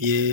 یہ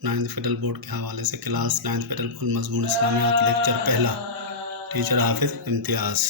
9th federal board کے حوالے سے کلاس 9th فیڈرل فل مضمون اسلامیات لیکچر پہلا، ٹیچر حافظ امتیاز۔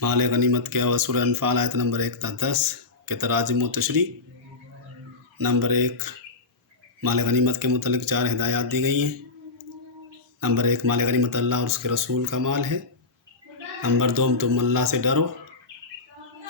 مال غنیمت کے سورہ انفال آیت نمبر 1 تا 10 کے تراجم و تشریح۔ نمبر 1، مال غنیمت کے متعلق 4 ہدایات دی گئی ہیں۔ نمبر 1، مال غنیمت اللہ اور اس کے رسول کا مال ہے۔ نمبر 2، تم اللہ سے ڈرو۔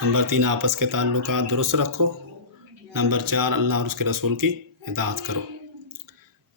نمبر 3، آپس کے تعلقات درست رکھو۔ نمبر 4، اللہ اور اس کے رسول کی اطاعت کرو۔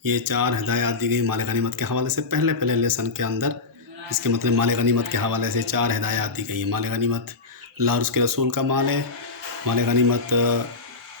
یہ 4 ہدایات دی گئی مال غنیمت کے حوالے سے پہلے لیسن کے اندر۔ اس کے مطلب مال غنیمت کے حوالے سے 4 ہدایات دی گئی ہیں۔ مال غنیمت اللہ اور اس کے رسول کا مال ہے۔ مال غنیمت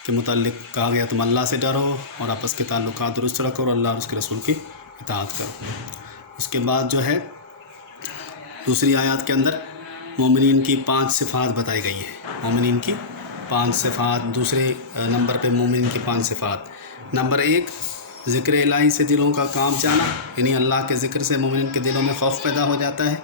کے متعلق کہا گیا تم اللہ سے ڈرو اور آپس کے تعلقات درست رکھو اور اللہ اور اس کے رسول کی اطاعت کرو۔ اس کے بعد جو ہے دوسری آیات کے اندر مومنین کی 5 صفات بتائی گئی ہیں۔ مومنین کی 5 صفات، دوسرے نمبر پہ مومنین کی 5 صفات۔ نمبر 1، ذکر الہی سے دلوں کا کام جانا، یعنی اللہ کے ذکر سے مومنین کے دلوں میں خوف پیدا ہو جاتا ہے۔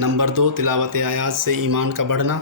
نمبر 2، تلاوت آیات سے ایمان کا بڑھنا،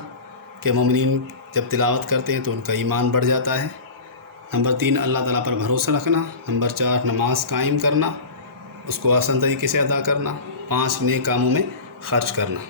کہ مومنین جب تلاوت کرتے ہیں تو ان کا ایمان بڑھ جاتا ہے۔ نمبر 3، اللہ تعالیٰ پر بھروسہ رکھنا۔ نمبر 4، نماز قائم کرنا، اس کو آسان طریقے سے ادا کرنا۔ 5، نیک کاموں میں خرچ کرنا۔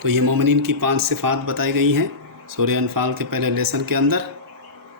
تو یہ مومنین کی 5 صفات بتائی گئی ہیں سورہ انفال کے پہلے لیسن کے اندر،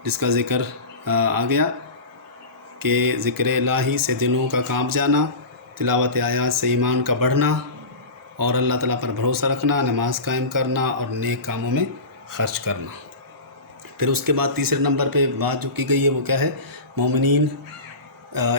جس کا ذکر آ گیا کہ ذکر الہی سے دلوں کا کانپ جانا، تلاوت آیات سے ایمان کا بڑھنا، اور اللہ تعالیٰ پر بھروسہ رکھنا، نماز قائم کرنا اور نیک کاموں میں خرچ کرنا۔ پھر اس کے بعد تیسرے نمبر پہ بات جو کی گئی ہے وہ کیا ہے؟ مومنین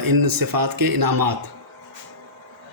ان صفات کے انعامات،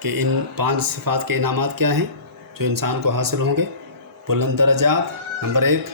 کہ ان 5 صفات کے انعامات کیا ہیں جو انسان کو حاصل ہوں گے؟ بلند درجات نمبر 1،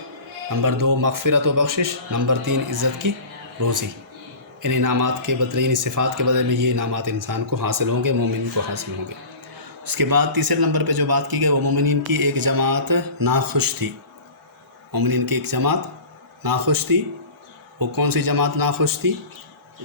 نمبر 2 مغفرت و بخشش، نمبر 3 عزت کی روزی۔ ان انعامات کے بدلے، ان صفات کے بدلے میں یہ انعامات انسان کو حاصل ہوں گے، مومن کو حاصل ہوں گے۔ اس کے بعد تیسرے نمبر پہ جو بات کی گئی وہ مومنین کی ایک جماعت ناخوش تھی۔ مومنین کی ایک جماعت ناخوش تھی۔ وہ کون سی جماعت ناخوش تھی؟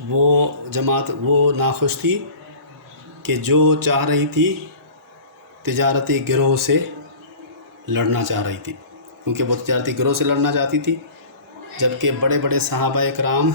وہ جماعت وہ ناخوش تھی کہ جو چاہ رہی تھی تجارتی گروہ سے لڑنا چاہ رہی تھی، کیونکہ وہ تجارتی گروہ سے لڑنا چاہتی تھی، جبکہ بڑے بڑے صحابہ اکرام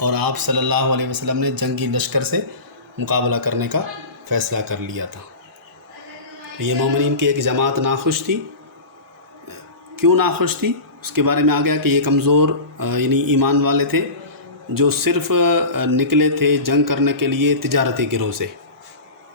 اور آپ صلی اللہ علیہ وسلم نے جنگی لشکر سے مقابلہ کرنے کا فیصلہ کر لیا تھا۔ یہ مومنین کی ایک جماعت ناخوش تھی۔ کیوں ناخوش تھی؟ اس کے بارے میں آ گیا کہ یہ کمزور یعنی ایمان والے تھے جو صرف نکلے تھے جنگ کرنے کے لیے تجارتی گروہ سے۔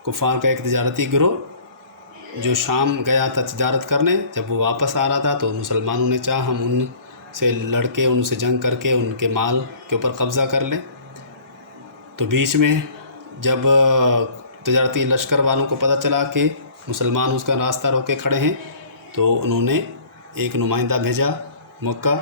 کفار کا ایک تجارتی گروہ جو شام گیا تھا تجارت کرنے، جب وہ واپس آ رہا تھا تو مسلمانوں نے چاہا ہم ان سے لڑ کے، ان سے جنگ کر کے ان کے مال کے اوپر قبضہ کر لیں۔ تو بیچ میں جب تجارتی لشکر والوں کو پتہ چلا کہ مسلمان اس کا راستہ روکے کھڑے ہیں، تو انہوں نے ایک نمائندہ بھیجا مکہ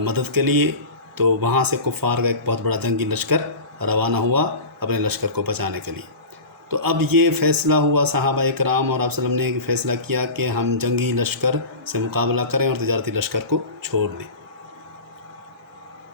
مدد کے لیے۔ تو وہاں سے کفار کا ایک بہت بڑا جنگی لشکر روانہ ہوا اپنے لشکر کو بچانے کے لیے۔ تو اب یہ فیصلہ ہوا، صحابہ اکرام اور آپ صلی اللہ علیہ وسلم نے فیصلہ کیا کہ ہم جنگی لشکر سے مقابلہ کریں اور تجارتی لشکر کو چھوڑ دیں۔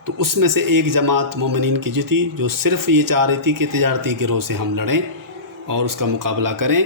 تو اس میں سے ایک جماعت مومنین کی جیتی جو صرف یہ چاہ رہی تھی کہ تجارتی گروہ سے ہم لڑیں اور اس کا مقابلہ کریں،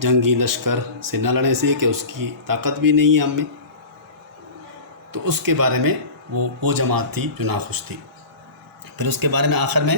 جنگی لشکر سے نہ لڑیں، سے کہ اس کی طاقت بھی نہیں ہے ہم میں۔ تو اس کے بارے میں وہ جماعت تھی جو ناخوش تھی۔ پھر اس کے بارے میں آخر میں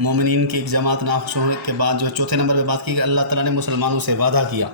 مومنین کی ایک جماعت ناخوش ہونے کے بعد جو چوتھے نمبر پہ بات کی کہ اللہ تعالیٰ نے مسلمانوں سے وعدہ کیا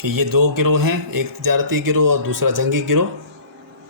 کہ یہ 2 گروہ ہیں، ایک تجارتی گروہ اور دوسرا جنگی گروہ،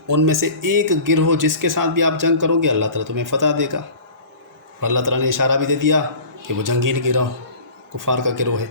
ان میں سے ایک گروہ جس کے ساتھ بھی آپ جنگ کرو گے اللہ تعالیٰ تمہیں فتح دے گا۔ اور اللہ تعالیٰ نے اشارہ بھی دے دیا کہ وہ جنگی گروہ کفار کا گروہ ہے۔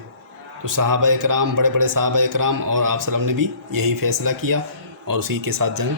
تو صحابہ اکرام، بڑے بڑے صحابہ اکرام اور آپ صلی اللہ علیہ وسلم نے بھی یہی فیصلہ کیا اور اسی کے ساتھ جنگ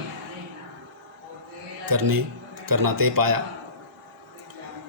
کرنا طے پایا۔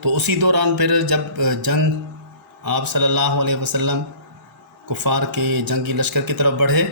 تو اسی دوران پھر جب جنگ آپ صلی اللہ علیہ وسلم کفار کے جنگی لشکر کی طرف بڑھے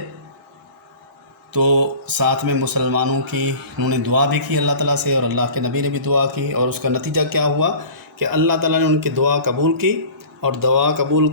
تو ساتھ میں مسلمانوں کی انہوں نے دعا بھی کی اللہ تعالیٰ سے، اور اللہ کے نبی نے بھی دعا کی، اور اس کا نتیجہ کیا ہوا کہ اللہ تعالیٰ نے ان کی دعا قبول کی، اور دعا قبول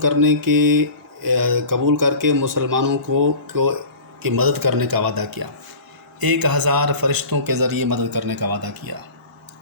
کر کے مسلمانوں کی مدد کرنے کا وعدہ کیا۔ 1000 فرشتوں کے ذریعے مدد کرنے کا وعدہ کیا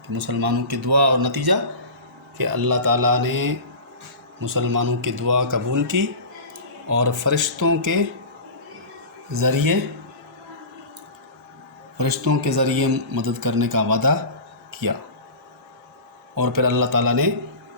کہ مسلمانوں کی دعا، اور نتیجہ کہ اللہ تعالیٰ نے مسلمانوں کی دعا قبول کی اور فرشتوں کے ذریعے فرشتوں کے ذریعے مدد کرنے کا وعدہ کیا، اور پھر اللہ تعالیٰ نے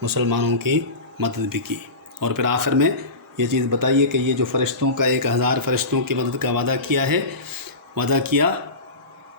مسلمانوں کی مدد بھی کی، اور پھر آخر میں یہ چیز بتائیے کہ یہ جو فرشتوں کا 1000 فرشتوں کی مدد کا وعدہ کیا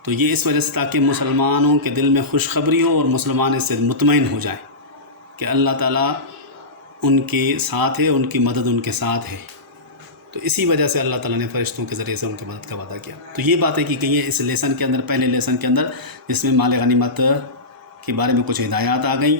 تو یہ اس وجہ سے تاکہ مسلمانوں کے دل میں خوشخبری ہو اور مسلمان اس سے مطمئن ہو جائیں کہ اللہ تعالیٰ ان کے ساتھ ہے، ان کی مدد ان کے ساتھ ہے۔ تو اسی وجہ سے اللہ تعالیٰ نے فرشتوں کے ذریعے سے ان کی مدد کا وعدہ کیا۔ تو یہ باتیں کی گئی ہیں اس لیسن کے اندر، پہلے لیسن کے اندر، جس میں مال غنیمت کے بارے میں کچھ ہدایات آ گئیں،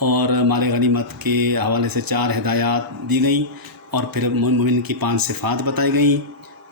اور مال غنیمت کے حوالے سے 4 ہدایات دی گئیں، اور پھر مومن کی 5 صفات بتائی گئیں،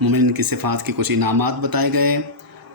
مومن کی صفات کے کچھ انعامات بتائے گئے،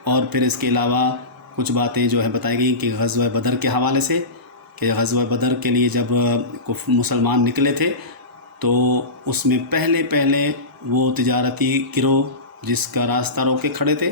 اور پھر اس کے علاوہ کچھ باتیں جو ہے بتائی گئیں کہ غزوہ بدر کے حوالے سے، کہ غزوہ بدر کے لیے جب مسلمان نکلے تھے تو اس میں پہلے وہ تجارتی گروہ جس کا راستہ روک کے کھڑے تھے،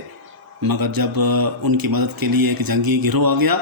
مگر جب ان کی مدد کے لیے ایک جنگی گروہ آ گیا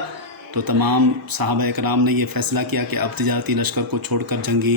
تو تمام صحابہ اکرام نے یہ فیصلہ کیا کہ اب تجارتی لشکر کو چھوڑ کر جنگی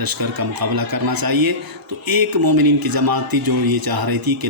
لشکر کا مقابلہ کرنا چاہیے۔ تو ایک مومنین کی جماعت تھی جو یہ چاہ رہی تھی کہ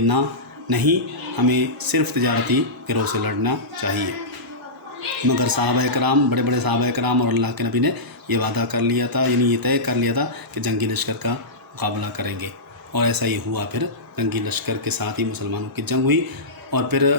نہیں، ہمیں صرف تجارتی گروہ سے لڑنا چاہیے، مگر صحابہ اکرام، بڑے بڑے صحابہ اکرام اور اللہ کے نبی نے یہ وعدہ کر لیا تھا، یعنی یہ طے کر لیا تھا کہ جنگی لشکر کا مقابلہ کریں گے، اور ایسا ہی ہوا۔ پھر جنگی لشکر کے ساتھ ہی مسلمانوں کی جنگ ہوئی، اور پھر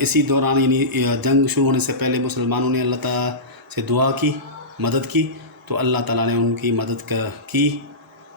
اسی دوران یعنی جنگ شروع ہونے سے پہلے مسلمانوں نے اللہ تعالیٰ سے دعا کی، مدد کی، تو اللہ تعالیٰ نے ان کی مدد کی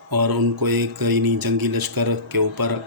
اور ان کو ایک یعنی جنگی لشکر کے اوپر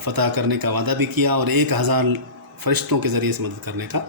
فتح کرنے کا وعدہ بھی کیا، اور 1000 فرشتوں کے ذریعے سے مدد کرنے کا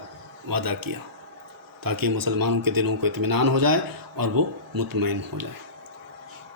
وعدہ کیا، تاکہ مسلمانوں کے دلوں کو اطمینان ہو جائے اور وہ مطمئن ہو جائے۔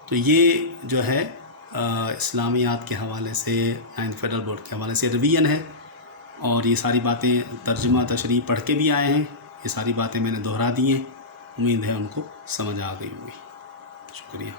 تو یہ جو ہے اسلامیات کے حوالے سے 9 فیڈرل بورڈ کے حوالے سے ریویژن ہے، اور یہ ساری باتیں ترجمہ تشریح پڑھ کے بھی آئے ہیں، یہ ساری باتیں میں نے دہرا دی ہیں، امید ہے ان کو سمجھ آ گئی ہوگی۔ شکریہ۔